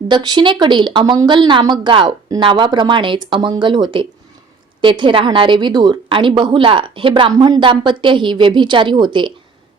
दक्षिणेकडील अमंगल नामक गाव नावाप्रमाणेच अमंगल होते. तेथे राहणारे विदुर आणि बहुला हे ब्राह्मण दाम्पत्यही व्यभिचारी होते.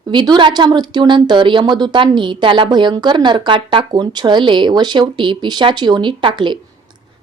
विदुराच्या मृत्यूनंतर यमदूतांनी त्याला भयंकर नरकात टाकून छळले व शेवटी पिशाच योनीत टाकले.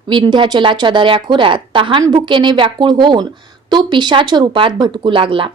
विंध्याचलाच्या दऱ्याखोऱ्यात तहान भुकेने व्याकुळ होऊन तो पिशाच रूपात भटकू लागला.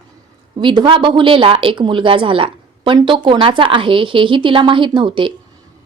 विधवा बहुलेला एक मुलगा झाला, पण तो कोणाचा आहे हेही तिला माहीत नव्हते.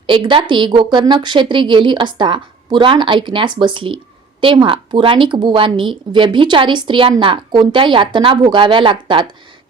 एकदा ती गोकर्ण क्षेत्री गेली असता पुराण ऐकण्यास बसली. तेव्हा पुराणिक बुवांनी व्यभिचारी स्त्रियांना कोणत्या यातना भोगाव्या लागतात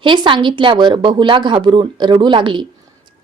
हे सांगितल्यावर बहुला घाबरून रडू लागली.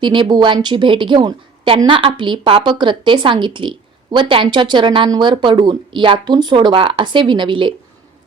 तिने बुवांची भेट घेऊन त्यांना आपली पापकृत्ये सांगितली व त्यांच्या चरणांवर पडून यातून सोडवा असे विनविले.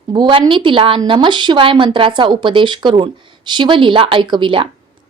बुवांनी तिला नमः शिवाय मंत्राचा उपदेश करून शिवलीला ऐकविल्या.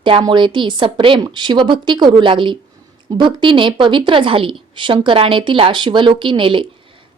त्यामुळे ती सप्रेम शिवभक्ती करू लागली. भक्तीने पवित्र झाली. शंकराने तिला शिवलोकी नेले.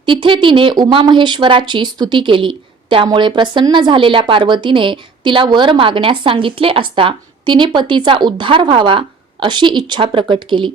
तिथे तिने उमामहेश्वराची स्तुती केली. त्यामुळे प्रसन्न झालेल्या पार्वतीने तिला वर मागण्यास सांगितले असता तिने पतीचा उद्धार व्हावा अशी इच्छा प्रकट केली.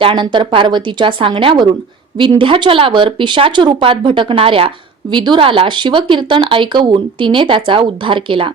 त्यानंतर पार्वतीच्या सांगण्यावरून विंध्याचलावर पिशाच रूपात भटकणाऱ्या विदुराला शिवकीर्तन ऐकवून तिने त्याचा उद्धार केला.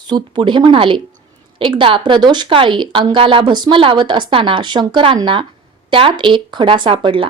सूत पुढे म्हणाले, एकदा प्रदोषकाळी अंगाला भस्म लावत असताना शंकरांना त्यात एक खडा सापडला.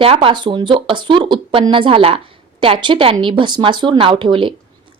त्यापासून जो असुर उत्पन्न झाला त्याचे त्यांनी भस्मासूर नाव ठेवले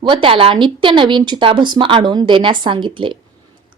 व त्याला नित्य नवीन चिताभस्म आणून देण्यास सांगितले.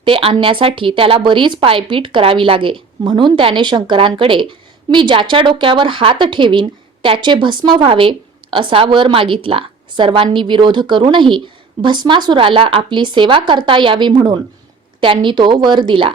ते आणण्यासाठी त्याला बरीच पायपीट करावी लागे. म्हणून त्याने शंकरांकडे मी ज्याच्या डोक्यावर हात ठेवीन त्याचे भस्म व्हावे असा वर मागितला. सर्वांनी विरोध करूनही भस्मासुराला आपली सेवा करता यावी म्हणून त्यांनी तो वर दिला.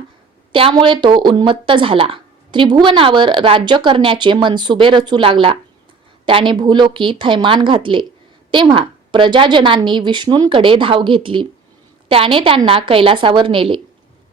त्यामुळे तो उन्मत्त झाला. त्रिभुवनावर राज्य करण्याचे मनसुबे रचू लागला. त्याने भूलोकी थैमान घातले. तेव्हा प्रजाजनांनी विष्णूंकडे धाव घेतली. त्याने त्यांना कैलासावर नेले.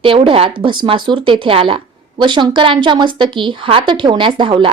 तेवढ्यात भस्मासूर तेथे आला व शंकरांच्या मस्तकी हात ठेवण्यास धावला.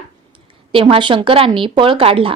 तेव्हा शंकरांनी पळ काढला.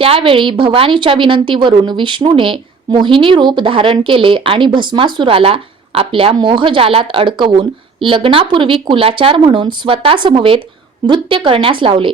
त्यावेळी भवानीच्या विनंतीवरून विष्णूने मोहिनी रूप धारण केले आणि भस्मासुराला आपल्या मोहजालात अडकवून लग्नापूर्वी कुलाचार म्हणून स्वतः समवेत नृत्य करण्यास लावले.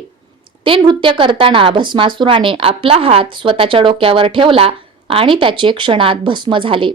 ते नृत्य करताना भस्मासुराने आपला हात स्वतःच्या डोक्यावर ठेवला आणि त्याचे क्षणात भस्म झाले.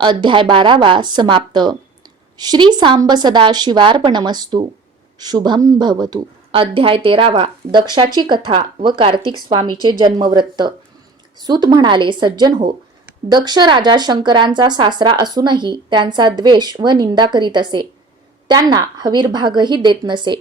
अध्याय 12वा समाप्त. श्री सांब सदा शिवार्पणमस्तु. शुभम भवतु. अध्याय 13वा दक्षाची कथा व कार्तिक स्वामीचे जन्मवृत्त. सूत म्हणाले, सज्जन हो, दक्ष राजा शंकरांचा सासरा असूनही त्यांचा द्वेष व निंदा करीत असे. त्यांना हवीरभागही देत नसे.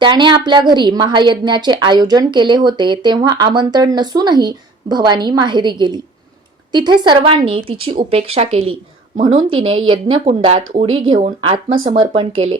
त्याने आपल्या घरी महायज्ञाचे आयोजन केले होते तेव्हा आमंत्रण नसूनही भवानी माहेरी गेली. तिथे सर्वांनी तिची उपेक्षा केली म्हणून तिने यज्ञकुंडात उडी घेऊन आत्मसमर्पण केले.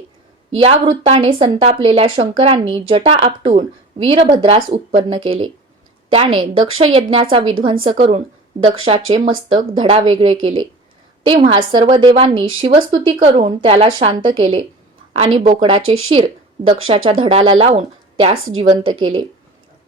या वृत्ताने संतापलेल्या शंकरांनी जटा आपटून वीरभद्रास उत्पन्न केले. त्याने दक्ष यज्ञाचा विध्वंस करून दक्षाचे मस्तक धडावेगळे केले. तेव्हा सर्व देवांनी शिवस्तुती करून त्याला शांत केले आणि बोकडाचे शिर दक्षाच्या धडाला लावून त्यास जिवंत केले.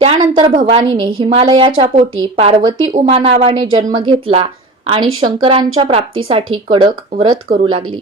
त्यानंतर भवानीने हिमालयाच्या पोटी पार्वती उमा नावाने जन्म घेतला आणि शंकरांच्या प्राप्तीसाठी कडक व्रत करू लागली.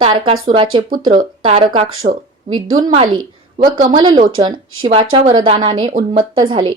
तारकासुराचे पुत्र तारकाक्ष, विद्युन्माली व कमललोचन शिवाच्या वरदानाने उन्मत्त झाले.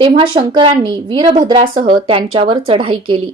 तेव्हा शंकरांनी वीरभद्रासह त्यांच्यावर चढाई केली,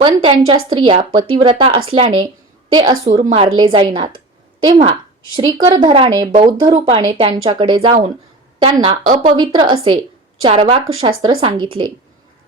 पण त्यांच्या स्त्रिया पतिव्रता असल्याने ते असुर मारले जाईनात. तेव्हा श्रीकरधराने बौद्ध रूपाने त्यांच्याकडे जाऊन त्यांना अपवित्र असे चार्वाक शास्त्र सांगितले.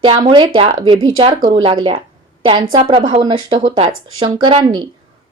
त्यामुळे त्या व्यभिचार करू लागल्या. त्यांचा प्रभाव नष्ट होताच शंकरांनी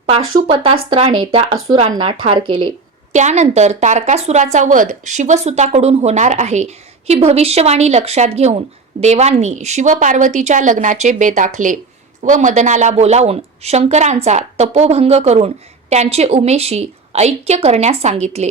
पाशुपतास्त्राने त्या असुरांना ठार केले. त्यानंतर तारकासुराचा वध शिवसुताकडून होणार आहे ही भविष्यवाणी लक्षात घेऊन देवांनी शिवपार्वतीच्या लग्नाचे बेत आखले व मदनाला बोलावून शंकरांचा तपोभंग करून त्यांचे उमेशी ऐक्य करण्यास सांगितले.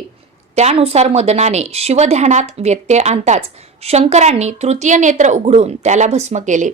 त्यानुसार मदनाने शिवध्यानात व्यत्यय आणताच शंकरांनी तृतीय नेत्र उघडून त्याला भस्म केले.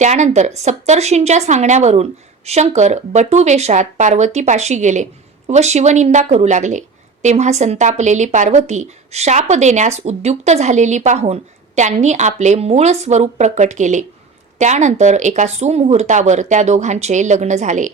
त्यानंतर सप्तर्षींच्या सांगण्यावरून शंकर बटुवेशात पार्वतीपाशी गेले व शिवनिंदा करू लागले. तेव्हा संतापलेली पार्वती शाप देण्यास उद्युक्त झालेली पाहून त्यांनी आपले मूळ स्वरूप प्रकट केले. त्यानंतर एका सुमुहूर्तावर त्या दोघांचे लग्न झाले.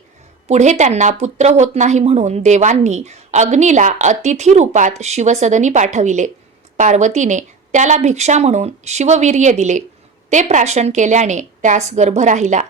पुढे त्यांना पुत्र होत नाही म्हणून देवांनी अग्नीला अतिथी रूपात शिवसदनी पाठविले. पार्वतीने त्याला भिक्षा म्हणून शिववीर्य दिले. ते प्राशन केल्याने त्यास गर्भ राहिला.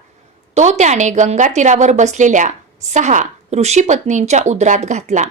तो त्याने गंगा तीरावर बसलेल्या 6 ऋषीपत्नींच्या उदरात घातला,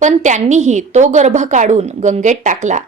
पण त्यांनीही तो गर्भ काढून गंगेत टाकला.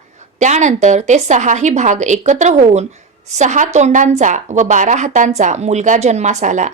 त्यानंतर ते 6ही भाग एकत्र होऊन 6 तोंडांचा व 12 हातांचा मुलगा जन्मास आला.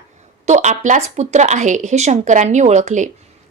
तो आपलाच पुत्र आहे हे शंकरांनी ओळखले.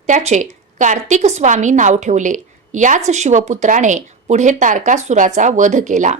त्याचे कार्तिक स्वामी नाव ठेवले. याच शिवपुत्राने पुढे तारकासुराचा वध केला.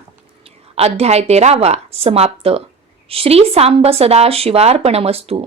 अध्याय 13 समाप्त. श्री सांब सदा शिवार्पणमस्तु.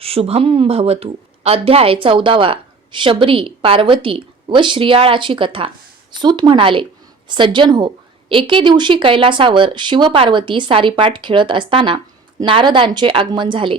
शुभम भवतु. अध्याय 14 शबरी, पार्वती व श्रीयाळाची कथा. सूत म्हणाले, सज्जन हो, एके दिवशी कैलासावर शिवपार्वती सारीपाट खेळत असताना नारदांचे आगमन झाले.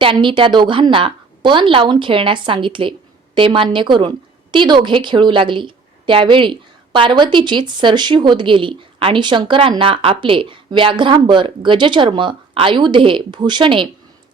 त्यांनी त्या दोघांना पण लावून खेळण्यास सांगितले. ते मान्य करून ती दोघे खेळू लागली. त्यावेळी पार्वतीचीच सरशी होत गेली आणि शंकरांना आपले व्याघ्रांबर, गजचर्म, आयुधे, भूषणे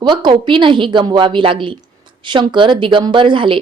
व कौपीनही गमवावी लागली. शंकर दिगंबर झाले.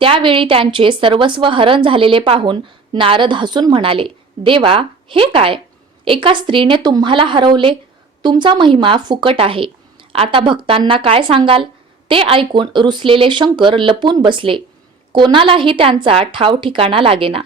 त्यावेळी त्यांचे सर्वस्व हरण झालेले पाहून नारद हसून म्हणाले, देवा, हे काय? एका स्त्रीने तुम्हाला हरवले. तुमचा महिमा फुकट आहे. आता भक्तांना काय सांगाल? ते ऐकून रुसलेले शंकर लपून बसले. कोणालाही त्यांचा ठाव ठिकाणा लागेना.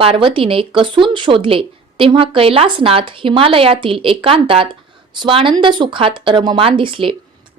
पार्वतीने कसून शोधले तेव्हा कैलासनाथ हिमालयातील एकांतात स्वानंद सुखात रममान दिसले.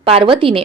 पार्वतीने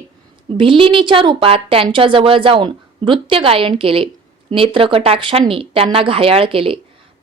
भिल्लिनीच्या रूपात त्यांच्या जवळ जाऊन नृत्य गायन केले. नेत्रकटाक्षांनी त्यांना घायाळ केले.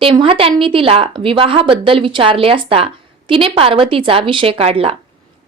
तेव्हा त्यांनी तिला विवाहाबद्दल विचारले असता तिने पार्वतीचा विषय काढला.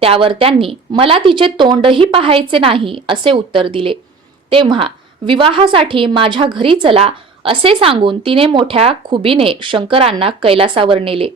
त्यावर त्यांनी मला तिचे तोंडही पाहायचे नाही असे उत्तर दिले. तेव्हा विवाहासाठी माझ्या घरी चला असे सांगून तिने मोठ्या खुबीने शंकरांना कैलासावर नेले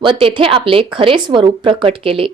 व तेथे आपले खरे स्वरूप प्रकट केले.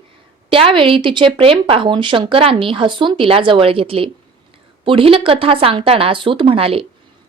त्यावेळी तिचे प्रेम पाहून शंकरांनी हसून तिला जवळ घेतले. पुढील कथा सांगताना सूत म्हणाले,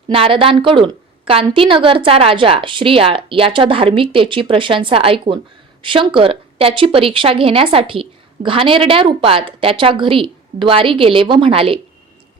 नारदांकडून कांतीनगरचा राजा श्रीयाळ याच्या धार्मिकतेची प्रशंसा ऐकून शंकर त्याची परीक्षा घेण्यासाठी घाणेरड्या रूपात त्याच्या घरी द्वारी गेले व म्हणाले,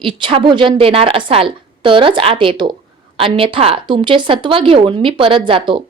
इच्छा भोजन देणार असाल तरच आत येतो, अन्यथा तुमचे सत्व घेऊन मी परत जातो.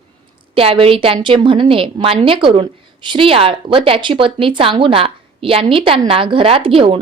त्यावेळी त्यांचे म्हणणे मान्य करून श्रीयाळ व त्याची पत्नी चांगुना यांनी त्यांना घरात घेऊन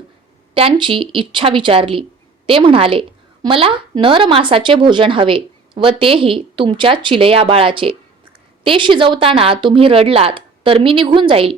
त्यांची इच्छा विचारली. ते म्हणाले, मला नर मासाचे भोजन हवे व तेही तुमच्या चिलया बाळाचे. ते शिजवताना तुम्ही रडलात तर मी निघून जाईल.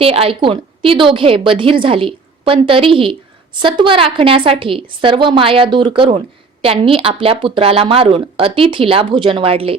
ते ऐकून ती दोघे बधीर झाली, पण तरीही सत्व राखण्यासाठी सर्व माया दूर करून त्यांनी आपल्या पुत्राला मारून अतिथीला भोजन वाढले.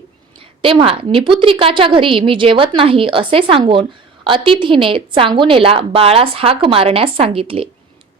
तेव्हा निपुत्रिकाच्या घरी मी जेवत नाही असे सांगून अतिथीने चांगुनेला बाळास हाक मारण्यास सांगितले.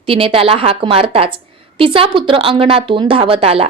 तिने त्याला हाक मारताच तिचा पुत्र अंगणातून धावत आला.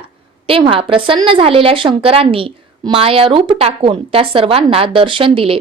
तेव्हा प्रसन्न झालेल्या शंकरांनी मायारूप टाकून त्या सर्वांना दर्शन दिले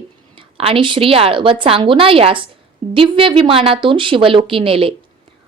आणि श्रीयाळ व चांगुना यास दिव्य विमानातून शिवलोकी नेले.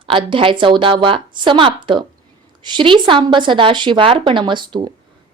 अध्याय 14 समाप्त. श्री सांब सदा शिवार्पणमस्तु.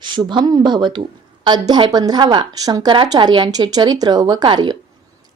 शुभम भवतु. अध्याय 15 शंकराचार्यांचे चरित्र व कार्य.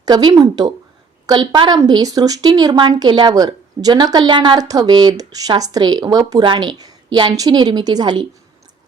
कवी म्हणतो, कल्पारंभी सृष्टी निर्माण केल्यावर जनकल्याणार्थ वेद, शास्त्रे व पुराणे यांची निर्मिती झाली.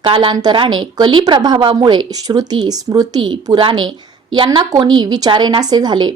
कालांतराने कली प्रभावामुळे श्रुती, स्मृती, पुराणे यांना कोणी विचारेनासे झाले.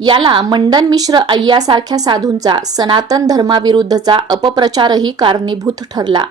याला मंडन मिश्र अय्यासारख्या साधूंचा सनातन धर्माविरुद्धचा अपप्रचारही कारणीभूत ठरला.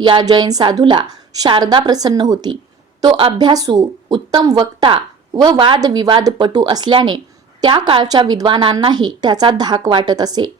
या जैन साधूला शारदा प्रसन्न होती. तो अभ्यासू, उत्तम वक्ता व वादविवादपटू असल्याने त्या काळच्या विद्वानांनाही त्याचा धाक वाटत असे.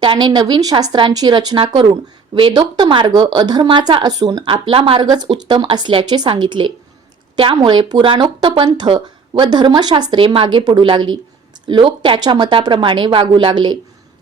त्याने नवीन शास्त्रांची रचना करून वेदोक्त मार्ग अधर्माचा असून आपला मार्गच उत्तम असल्याचे सांगितले. त्यामुळे पुराणोक्त पंथ व धर्मशास्त्रे मागे पडू लागली. लोक त्याच्या मताप्रमाणे वागू लागले.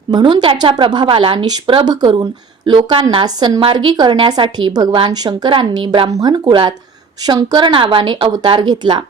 म्हणून त्याच्या प्रभावाला निष्प्रभ करून लोकांना सन्मार्गी करण्यासाठी भगवान शंकरांनी ब्राह्मण कुळात शंकर नावाने अवतार घेतला.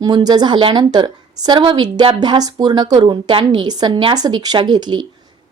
मुंज झाल्यानंतर सर्व विद्याभ्यास पूर्ण करून त्यांनी संन्यास दीक्षा घेतली.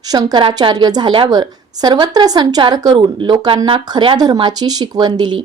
शंकराचार्य झाल्यावर सर्वत्र संचार करून लोकांना खऱ्या धर्माची शिकवण दिली.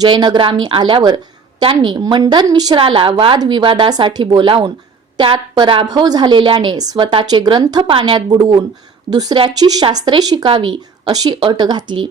जयनग्रामी आल्यावर त्यांनी मंडन मिश्राला वादविवादासाठी बोलावून त्यात पराभव झालेल्याने स्वतःचे ग्रंथ पाण्यात बुडवून दुसऱ्याची शास्त्रे शिकावी अशी अट घातली.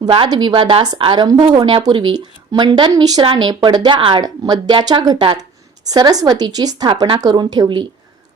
वादविवादास आरंभ होण्यापूर्वी मंडन मिश्राने पडद्याआड मद्याच्या घटात सरस्वतीची स्थापना करून ठेवली.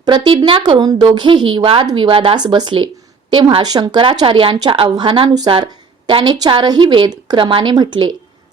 प्रतिज्ञा करून दोघेही वादविवादास बसले. तेव्हा शंकराचार्यांच्या आव्हानानुसार त्याने 4ही वेद क्रमाने म्हटले.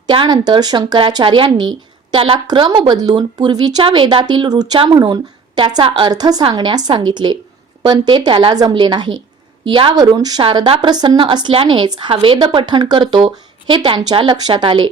त्यानंतर शंकराचार्यांनी त्याला क्रम बदलून पूर्वीच्या वेदातील ऋचा म्हणून त्याचा अर्थ सांगण्यास सांगितले, पण ते त्याला जमले नाही. यावरून शारदा प्रसन्न असल्यानेच हा वेद पठण करतो हे त्यांच्या लक्षात आले.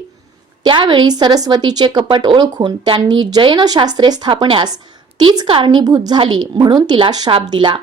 त्यावेळी सरस्वतीचे कपट ओळखून त्यांनी जैन शास्त्रे स्थापण्यास तीच कारणीभूत झाली म्हणून तिला शाप दिला.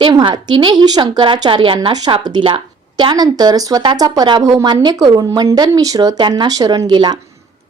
तेव्हा तिनेही शंकराचार्यांना शाप दिला. त्यानंतर स्वतःचा पराभव मान्य करून मंडन मिश्र त्यांना शरण गेला.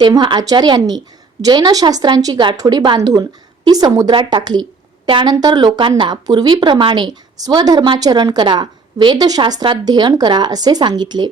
तेव्हा आचार्यांनी जैन शास्त्रांची गाठोडी बांधून ती समुद्रात टाकली. त्यानंतर लोकांना पूर्वीप्रमाणे स्वधर्माचरण करा, वेदशास्त्राध्ययन करा असे सांगितले.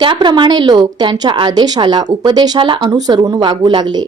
त्याप्रमाणे लोक त्यांच्या आदेशाला उपदेशाला अनुसरून वागू लागले.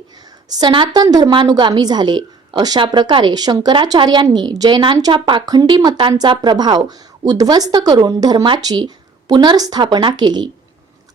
सनातन धर्मानुगामी झाले. अशा प्रकारे शंकराचार्यांनी जैनांच्या पाखंडी मतांचा प्रभाव उद्ध्वस्त करून धर्माची पुनर्स्थापना केली.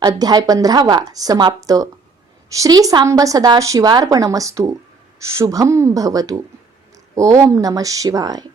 अध्याय 15 समाप्त. श्री सांब सदा शिवार्पणमस्तु. शुभम भवतु. ओम नमः शिवाय.